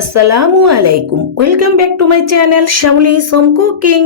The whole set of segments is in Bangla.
আসসালামু আলাইকুম, welcome back to my channel Shyamoli home cooking.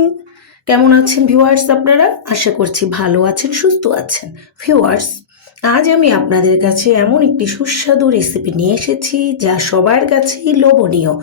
কেমন আছেন ভিউয়ার্স? আপনারা আশা করছি ভালো আছেন, সুস্থ আছেন। ভিউয়ার্স, আজ আমি আপনাদের কাছে এমন একটি সুস্বাদু রেসিপি নিয়ে এসেছি যা সবার কাছেই লোভনীয়।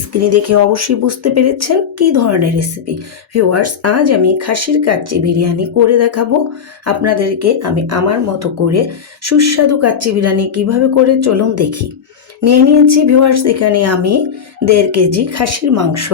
স্ক্রিনে দেখে অবশ্যই বুঝতে পেরেছেন কী ধরনের রেসিপি। ভিউয়ার্স, আজ আমি খাসির কাচ্চি বিরিয়ানি করে দেখাবো আপনাদেরকে। আমি আমার মতো করে সুস্বাদু কাচ্চি বিরিয়ানি কিভাবে করে চলুন দেখি। নিয়ে নিয়েছি ভিউয়ার্স এখানে আমি 1.5 কেজি খাসির মাংস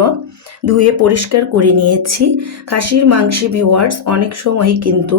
ধুয়ে পরিষ্কার করে নিয়েছি। খাসির মাংসে ভিউয়ার্স অনেক সময়ই কিন্তু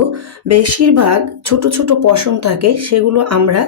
বেশিরভাগ ছোট ছোট পশম থাকে, সেগুলো আমরা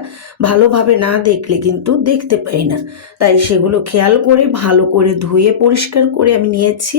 ভালোভাবে না দেখলে কিন্তু দেখতে পাই না। তাই সেগুলো খেয়াল করে ভালো করে ধুয়ে পরিষ্কার করে আমি নিয়েছি।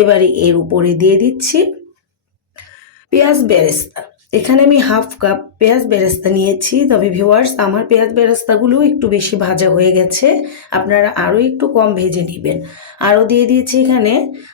এবারে এর উপরে দিয়ে দিচ্ছি পেঁয়াজ বেরেস্তা। এখানে আমি হাফ কাপ পেঁয়াজ বেরেস্তা নিয়েছি। তবে ভিউয়ার্স, আমার পেঁয়াজ বেরেস্তাগুলো একটু বেশি ভাজা হয়ে গেছে, আপনারা আরও একটু কম ভেজে নেবেন। আরও দিয়ে দিয়েছি এখানে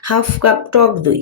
হাফ কাপ টক দই।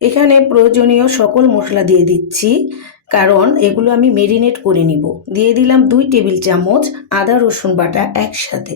এখানে প্রয়োজনীয় সকল মশলা দিয়ে দিচ্ছি, কারণ এগুলো আমি মেরিনেট করে নিব। দিয়ে দিলাম 2 টেবিল চামচ আদা রসুন বাটা একসাথে।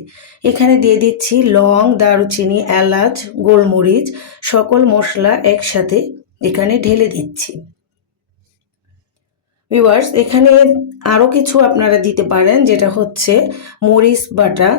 এখানে দিয়ে দিচ্ছি লং, দারুচিনি, এলাচ, গোলমরিচ, সকল মশলা একসাথে এখানে ঢেলে দিচ্ছি। ভিউয়ার্স, এখানে আরও কিছু আপনারা দিতে পারেন, যেটা হচ্ছে মরিচ বাটা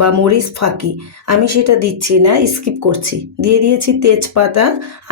বা মরিচ ফাঁকি। আমি সেটা দিচ্ছি না, স্কিপ করছি। দিয়ে দিয়েছি তেজপাতা,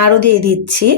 আরও দিয়ে দিচ্ছি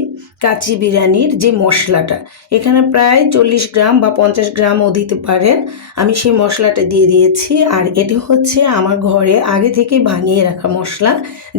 কাচ্চি বিরিয়ানির যে মশলাটা, এখানে প্রায় 40 গ্রাম বা 50 গ্রামও দিতে পারেন। আমি সেই মশলাটা দিয়ে দিয়েছি। আর এটি হচ্ছে আমার ঘরে আগে থেকে বানিয়ে রাখা মশলা,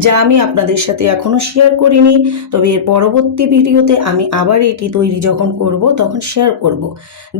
যা আমি আপনাদের সাথে এখনও শেয়ার করিনি। তবে এর পরবর্তী ভিডিওতে আমি আবার এটি তৈরি যখন করব তখন শেয়ার করব।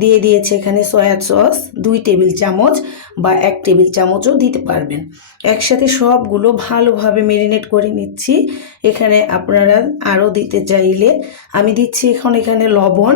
দিয়ে দিয়েছে এখানে সয়া সস 2 টেবিল চামচ বা 1 টেবিল চামচও দিতে পারবেন। একসাথে সবগুলো ভালোভাবে মেরিনেট করে নিচ্ছি। এখানে আপনারা আরও দিতে চাইলে আমি দিচ্ছি এখানে লবণ।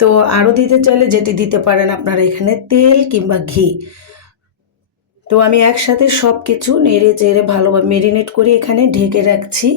তো আরও দিতে চাইলে যেটি দিতে পারেন আপনারা এখানে তেল কিংবা ঘি। তো আমি একসাথে সব কিছু নেড়ে চেড়ে ভালোভাবে মেরিনেট করে এখানে ঢেকে রাখছি।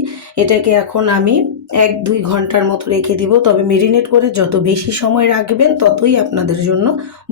এটাকে এখন আমি 1-2 ঘন্টার মতো রেখে দিব। তবে মেরিনেট করে যত বেশি সময় রাখবেন ততই আপনাদের জন্য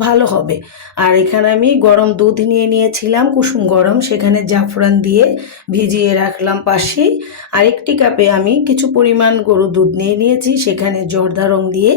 ভালো হবে। আর এখানে আমি গরম দুধ নিয়ে নিয়েছিলাম, কুসুম গরম, সেখানে জাফরান দিয়ে ভিজিয়ে রাখলাম পাশেই। আরেকটি কাপে আমি কিছু পরিমাণ গরুর দুধ নিয়ে নিয়েছি, সেখানে জর্দা রং দিয়ে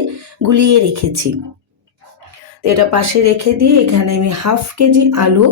গুলিয়ে রেখেছি। এটা পাশে রেখে দিয়ে এখানে আমি হাফ কেজি আলু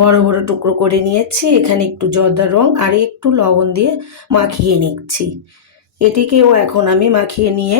বড় বড় টুকরো করে নিয়েছি। এখানে একটু জর্দা রং আর একটু লবণ দিয়ে মাখিয়ে নিচ্ছি। এটিকেও এখন আমি মাখিয়ে নিয়ে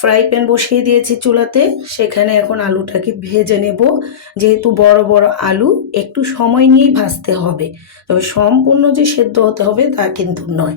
ফ্রাই প্যান বসিয়ে দিয়েছি চুলাতে। সেখানে এখন আলুটাকে ভেজে নেব। যেহেতু বড় বড় আলু, একটু সময় নিয়েই ভাজতে হবে, তবে সম্পূর্ণ যে সেদ্ধ হতে হবে তা কিন্তু নয়।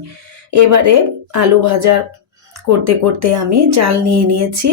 এবারে আলু ভাজার করতে করতে আমি চাল নিয়ে নিয়েছি।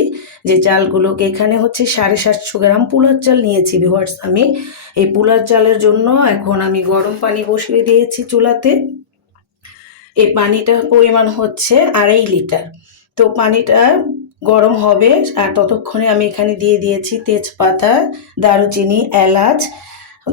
যে চালগুলোকে এখানে হচ্ছে 750 গ্রাম পোলার চাল নিয়েছি ভিউয়ার্স। আমি এই পোলার চালের জন্য এখন আমি গরম পানি বসিয়ে দিয়েছি চুলাতে। এই পানিটার পরিমাণ হচ্ছে 2.5 লিটার। তো পানিটা গরম হবে, আর ততক্ষণে আমি এখানে দিয়ে দিয়েছি তেজপাতা, দারুচিনি, এলাচ,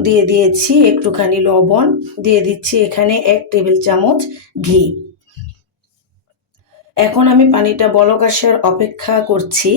দিয়ে দিয়েছি একটুখানি লবণ, দিয়ে দিচ্ছি এখানে 1 টেবিল চামচ ঘি। এখন আমি পানিটা বলক আসার অপেক্ষা করছি,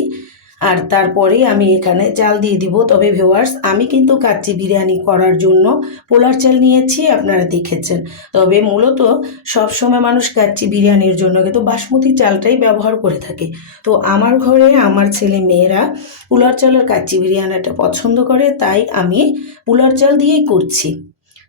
আর তারপরে আমি এখানে চাল দিয়ে দিব। তবে ভিউয়ার্স, আমি কিন্তু কাচ্চি বিরিয়ানি করার জন্য পোলার চাল নিয়েছি, আপনারা দেখেছেন। তবে মূলত সবসময় মানুষ কাচ্চি বিরিয়ানির জন্য কিন্তু বাসমতি চালটাই ব্যবহার করে থাকে। তো আমার ঘরে আমার ছেলে মেয়েরা পোলার চালের কাচ্চি বিরিয়ানিটা পছন্দ করে, তাই আমি পোলার চাল দিয়েই করছি।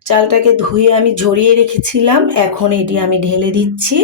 চালটাকে ধুয়ে আমি ঝরিয়ে রেখেছিলাম, এখন এটি আমি ঢেলে দিচ্ছি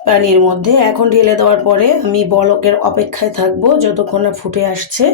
পানির মধ্যে। এখন ঢেলে দেওয়ার পরে আমি বলকের অপেক্ষায় থাকবো যতক্ষণ না ফুটে আসছে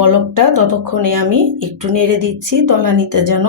বলকটা, ততক্ষণে আমি একটু নেড়ে দিচ্ছি তলানিতে যেন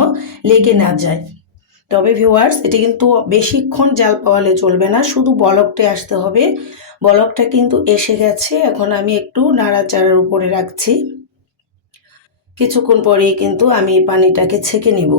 লেগে না যায়। তবে ভিউয়ার্স, এটি কিন্তু বেশিক্ষণ জাল পাওয়ালে চলবে না, শুধু বলকটা আসতে হবে। বলকটা কিন্তু এসে গেছে, এখন আমি একটু নাড়াচাড়ার উপরে রাখছি। কিছুক্ষণ পরেই কিন্তু আমি পানিটাকে ছেঁকে নিব।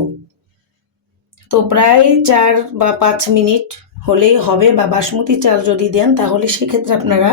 তো প্রায় 4 বা 5 মিনিট হলেই হবে, বা বাসমতি চাল যদি দেন তাহলে সেক্ষেত্রে আপনারা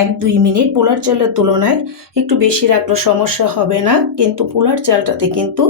1-2 মিনিট পোলার চালের তুলনায় একটু বেশি রাখলে সমস্যা হবে না। কিন্তু পোলার চালটাতে কিন্তু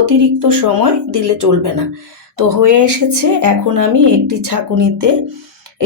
অতিরিক্ত সময় দিলে চলবে না। তো হয়ে এসেছে, এখন আমি একটি ছাঁকুনিতে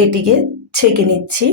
এটিকে ছেঁকে নিচ্ছি।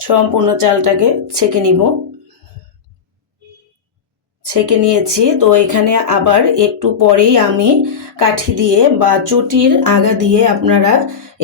সম্পূর্ণ চালটাকে ছেঁকে নিব। ছেঁকে নিয়েছি। তো এখানে আবার একটু পরেই আমি কাঠি দিয়ে বা চটির আগা দিয়ে আপনারা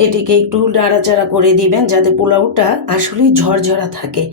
এটিকে একটু নাড়াচাড়া করে দিবেন, যাতে পোলাওটা আসলেই ঝরঝরা থাকে।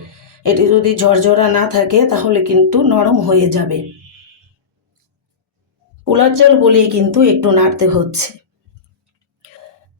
এটি যদি ঝরঝরা না থাকে তাহলে কিন্তু নরম হয়ে যাবে। পোলার চাল বলেই কিন্তু একটু নাড়তে হচ্ছে।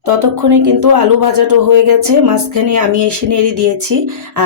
ততক্ষণে কিন্তু আলু ভাজাটা হয়ে গেছে, মাঝখানে আমি এসে নেড়ে দিয়েছি।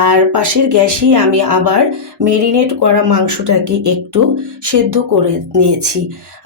আর পাশের গ্যাসেই আমি আবার মেরিনেট করা মাংসটাকে একটু সেদ্ধ করে নিয়েছি।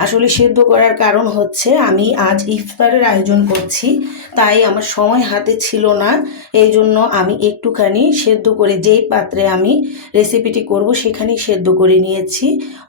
আসলে সেদ্ধ করার কারণ হচ্ছে আমি আজ ইফতারের আয়োজন করছি, তাই আমার সময় হাতে ছিল না। এই জন্য আমি একটুখানি সেদ্ধ করে, যেই পাত্রে আমি রেসিপিটি করব সেখানেই সেদ্ধ করে নিয়েছি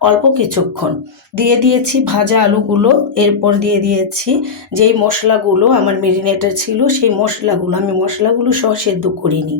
অল্প কিছুক্ষণ। দিয়ে দিয়েছি ভাজা আলুগুলো, এরপর দিয়ে দিয়েছি যেই মশলাগুলো আমার মেরিনেটের ছিল সেই মশলাগুলো, আমি মশলাগুলো সহ সেদ্ধ করিনি।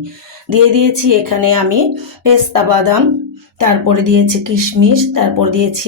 দিয়ে দিয়েছি এখানে আমি পেস্তা বাদাম, তারপরে দিয়েছি কিশমিশ, তারপর দিয়েছি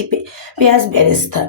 পেঁয়াজ বেরেস্তা।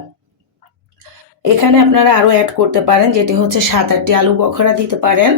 এখানে আপনারা আরও অ্যাড করতে পারেন, যেটি হচ্ছে 7-8টি আলু বখরা দিতে পারেন,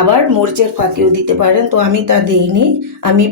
আবার মরিচের ফাঁকিও দিতে পারেন। তো আমি তা দিইনি। আমি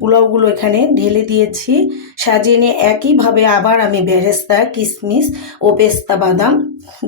পোলাওগুলো এখানে ঢেলে দিয়েছি, সাজিয়ে নিয়ে একইভাবে আবার আমি বেরেস্তা, কিশমিশ ও পেস্তা বাদাম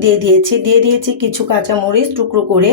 দিয়ে দিয়েছি কিছু কাঁচা মরিচ টুকরো করে।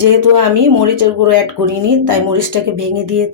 যেহেতু আমি মরিচের গুঁড়ো অ্যাড করিনি তাই মরিচটাকে ভেঙে দিয়ে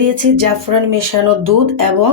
দিয়েছি জাফরান মেশানো দুধ এবং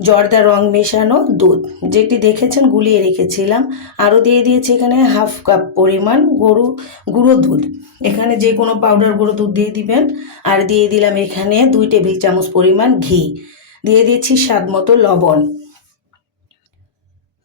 জর্দা রং মেশানো দুধ, যেটি দেখেছেন গুলিয়ে রেখেছিলাম। আরও দিয়ে দিয়েছি এখানে হাফ কাপ পরিমাণ গুঁড়ো দুধ। এখানে যে কোনো পাউডার গুঁড়ো দুধ দিয়ে দিবেন। আর দিয়ে দিলাম এখানে 2 টেবিল চামচ পরিমাণ ঘি। দিয়ে দিয়েছি স্বাদ মতো লবণ।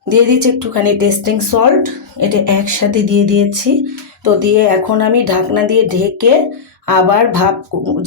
দিয়ে দিয়েছি একটুখানি টেস্টিং সল্ট, এটা একসাথে দিয়ে দিয়েছি। তো দিয়ে এখন আমি ঢাকনা দিয়ে ঢেকে আবার ভাপ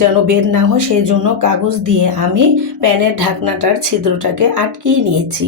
যেন বের না হয় সেই জন্য কাগজ দিয়ে আমি প্যানের ঢাকনাটার ছিদ্রটাকে আটকিয়ে নিয়েছি।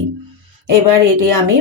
এবার এটি আমি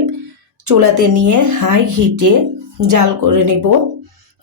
চুলাতে নিয়ে হাই হিটে জাল করে নেব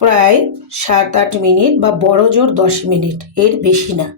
প্রায় 7-8 মিনিট বা বড় জোর 10 মিনিট, এর বেশি না।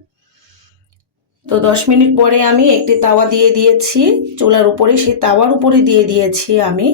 তো 10 মিনিট পরে আমি একটি তাওয়া দিয়ে দিয়েছি চুলার উপরে, সেই তাওয়ার উপরে দিয়ে দিয়েছি আমি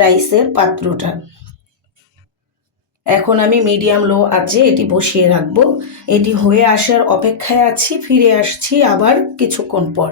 রাইসের পাত্রটা। এখন আমি মিডিয়াম লো আঁচে এটি বসিয়ে রাখবো। এটি হয়ে আসার অপেক্ষায় আছি, ফিরে আসছি আবার কিছুক্ষণ পর।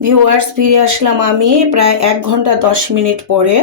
ভিউয়ার্স, ফিরে আসলাম আমি প্রায় 1 ঘন্টা 10 মিনিট পরে।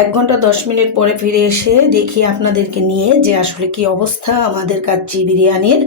1 ঘন্টা 10 মিনিট পরে ফিরে এসে দেখি আপনাদেরকে নিয়ে যে আসলে কি অবস্থা আমাদের কাচ্চি বিরিয়ানির।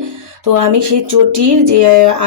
তো আমি সেই চটির যে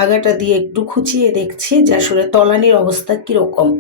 আগাটা দিয়ে একটু খুঁচিয়ে দেখছি যে আসলে তলানির অবস্থা কীরকম।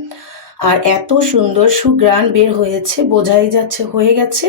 আর এত সুন্দর সুঘ্রাণ বের হয়েছে, বোঝাই যাচ্ছে হয়ে গেছে।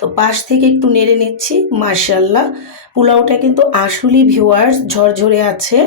তো পাশ থেকে একটু নেড়ে নিচ্ছি, মাশাআল্লাহ পোলাওটা কিন্তু আসলেই ভিউয়ার্স ঝরঝরে আছে।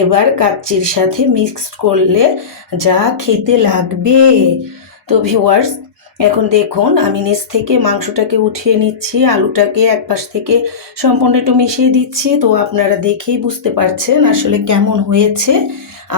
এবার কাচ্চির সাথে মিক্সড করলে যা খেতে লাগবে। তো ভিউয়ার্স, এখন দেখুন আমি নিচ থেকে মাংসটাকে উঠিয়ে নিচ্ছি, আলুটাকে এক পাশ থেকে সম্পূর্ণ একটু মিশিয়ে দিচ্ছি। তো আপনারা দেখেই বুঝতে পারছেন আসলে কেমন হয়েছে।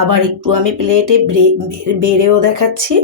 আবার একটু আমি প্লেটে বেড়েও দেখাচ্ছি,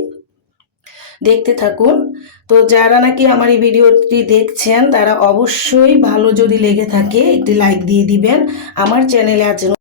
দেখতে থাকুন। তো যারা নাকি আমার এই ভিডিওটি দেখছেন তারা অবশ্যই ভালো যদি লেগে থাকে একটি লাইক দিয়ে দিবেন। আমার চ্যানেলে আছেন